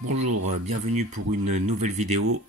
Bonjour, bienvenue pour une nouvelle vidéo,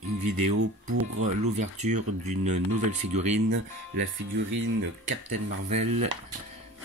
pour l'ouverture d'une nouvelle figurine, la figurine Captain Marvel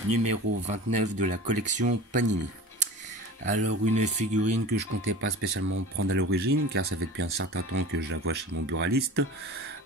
numéro 29 de la collection Panini. Alors une figurine que je comptais pas spécialement prendre à l'origine, car ça fait depuis un certain temps que je la vois chez mon buraliste,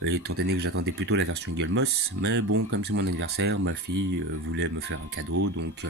étant donné que j'attendais plutôt la version Eagle Moss, mais bon, comme c'est mon anniversaire, ma fille voulait me faire un cadeau, donc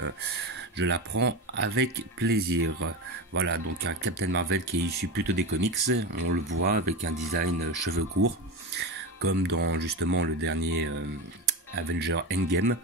je la prends avec plaisir. Voilà, donc un Captain Marvel qui est issu plutôt des comics, on le voit avec un design cheveux courts, comme dans justement le dernier Avenger Endgame.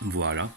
Voilà.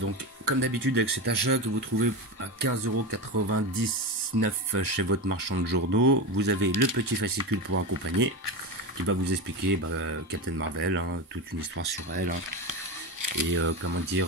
Donc, comme d'habitude, avec cet achat que vous trouvez à 15,99 € chez votre marchand de journaux, vous avez le petit fascicule pour accompagner, qui va vous expliquer Captain Marvel, toute une histoire sur elle, et comment dire,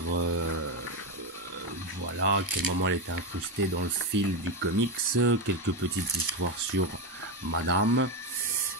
voilà, à quel moment elle était incrustée dans le fil du comics, quelques petites histoires sur Madame,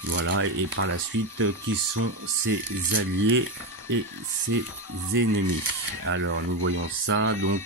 voilà, et par la suite, qui sont ses alliés et ses ennemis. Alors nous voyons ça, donc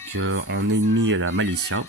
en ennemi elle a Malicia,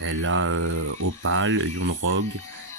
elle a Opal, Young Rogue,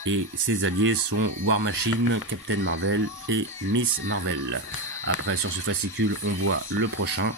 et ses alliés sont War Machine, Captain Marvel et Miss Marvel. Après sur ce fascicule on voit le prochain.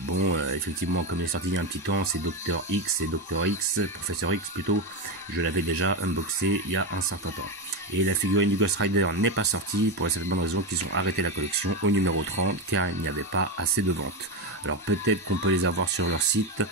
Bon, effectivement, comme il est sorti il y a un petit temps, c'est Dr. X et Dr. X, Professeur X plutôt, je l'avais déjà unboxé il y a un certain temps. Et la figurine du Ghost Rider n'est pas sortie pour la simple bonne raison qu'ils ont arrêté la collection au numéro 30 car il n'y avait pas assez de ventes. Alors peut-être qu'on peut les avoir sur leur site,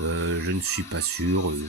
je ne suis pas sûr, il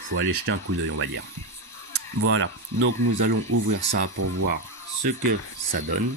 faut aller jeter un coup d'œil on va dire. Voilà, donc nous allons ouvrir ça pour voir ce que ça donne.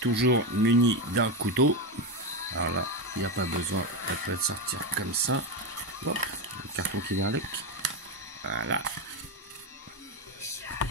Toujours muni d'un couteau. Alors là, il n'y a pas besoin, elle peut sortir comme ça. Hop, le carton qui vient avec. Voilà.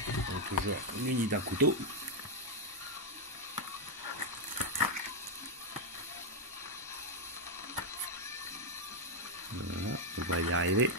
Donc toujours muni d'un couteau. Voilà, on va y arriver.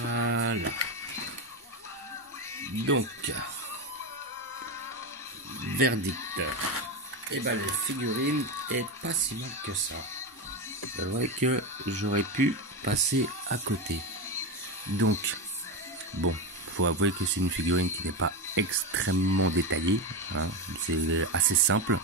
Voilà. Donc, verdict. Et ben la figurine est pas si mal que ça. C'est vrai que j'aurais pu passer à côté. Donc, bon, faut avouer que c'est une figurine qui n'est pas extrêmement détaillée. C'est assez simple.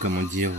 Comment dire,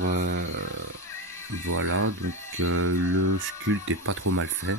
voilà, donc le sculpte est pas trop mal fait.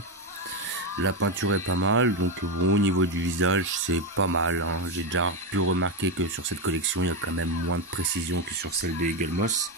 La peinture est pas mal, donc bon, au niveau du visage c'est pas mal. J'ai déjà pu remarquer que sur cette collection il y a quand même moins de précision que sur celle de Eagle Moss.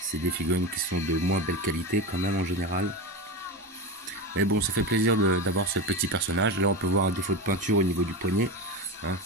C'est des figurines qui sont de moins belle qualité quand même en général. Mais bon, ça fait plaisir d'avoir ce petit personnage. Là on peut voir un défaut de peinture au niveau du poignet. On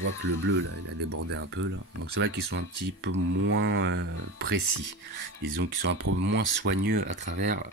voit que le bleu là, il a débordé un peu là. Donc c'est vrai qu'ils sont un petit peu moins précis. Disons qu'ils sont un peu moins soigneux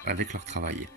avec leur travail.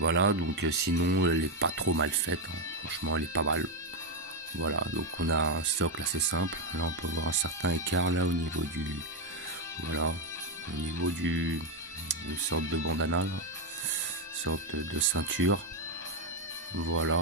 Voilà, donc sinon elle est pas trop mal faite, franchement elle est pas mal. Voilà, donc on a un socle assez simple. Là on peut voir un certain écart là au niveau du, voilà, au niveau du, une sorte de bandana, là, une sorte de ceinture. Voilà.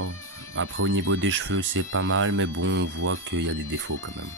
Après au niveau des cheveux c'est pas mal, mais bon on voit qu'il y a des défauts quand même.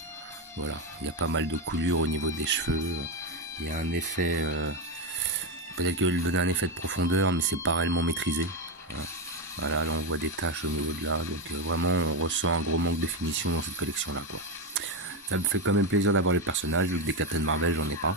Voilà, il y a pas mal de coulures au niveau des cheveux. Il y a un effet. Peut-être que donner un effet de profondeur, mais c'est pas réellement maîtrisé. Voilà, là on voit des taches au niveau de là, donc vraiment on ressent un gros manque de définition dans cette collection là quoi. Ça me fait quand même plaisir d'avoir le personnage, vu que des Captain Marvel j'en ai pas.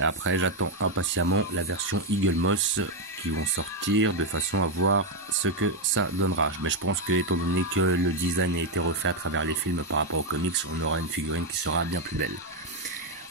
Et après j'attends impatiemment la version Eagle Moss qui vont sortir de façon à voir ce que ça donnera. Mais je pense que étant donné que le design a été refait à travers les films par rapport aux comics, on aura une figurine qui sera bien plus belle.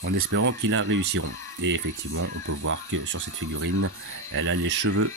En espérant qu'ils la réussiront. Et effectivement, on peut voir que sur cette figurine, elle a les cheveux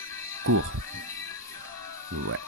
courts. Ouais.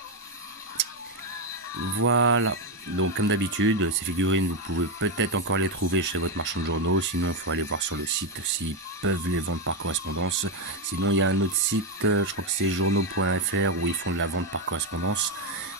Voilà. Donc comme d'habitude, ces figurines, vous pouvez peut-être encore les trouver chez votre marchand de journaux. Sinon, il faut aller voir sur le site s'ils peuvent les vendre par correspondance. Sinon, il y a un autre site, je crois que c'est journaux.fr, où ils font de la vente par correspondance.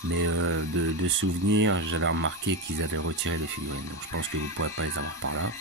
Mais de souvenirs, j'avais remarqué qu'ils avaient retiré les figurines. Donc je pense que vous ne pourrez pas les avoir par là.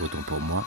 Autant pour moi.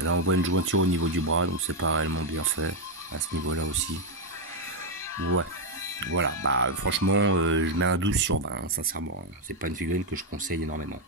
Là on voit une jointure au niveau du bras, donc c'est pas réellement bien fait à ce niveau là aussi. Ouais, Voilà, bah franchement, je mets un 12 sur 20, hein, sincèrement. C'est pas une figurine que je conseille énormément.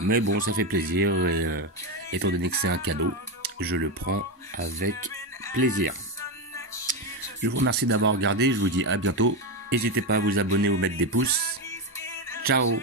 Mais bon, ça fait plaisir, et étant donné que c'est un cadeau, je le prends avec plaisir. Je vous remercie d'avoir regardé, je vous dis à bientôt. N'hésitez pas à vous abonner ou mettre des pouces. Ciao.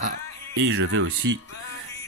Ah, et je vais aussi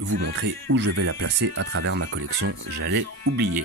vous montrer où je vais la placer à travers ma collection. J'allais oublier.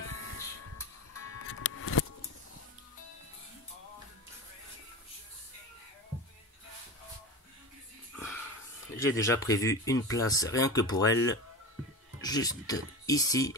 J'ai déjà prévu une place rien que pour elle, juste ici,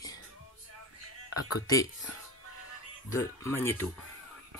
à côté de Magneto,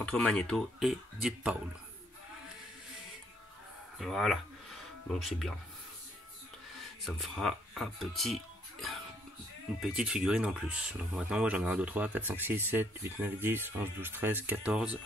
entre Magneto et Deadpool. Voilà, donc c'est bien. Ça me fera une petite figurine en plus. Donc maintenant, moi j'en ai 1, 2, 3, 4, 5, 6, 7, 8, 9, 10, 11, 12, 13, 14.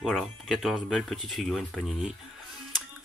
Voilà, 14 belles petites figurines Panini.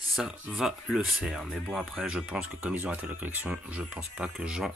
Ça va le faire. Mais bon, après, je pense que comme ils ont arrêté la collection, je pense pas que j'en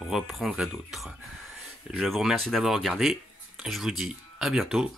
reprendrai d'autres. Je vous remercie d'avoir regardé. Je vous dis à bientôt.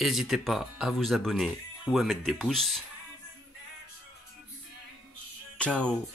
N'hésitez pas à vous abonner ou à mettre des pouces. Ciao.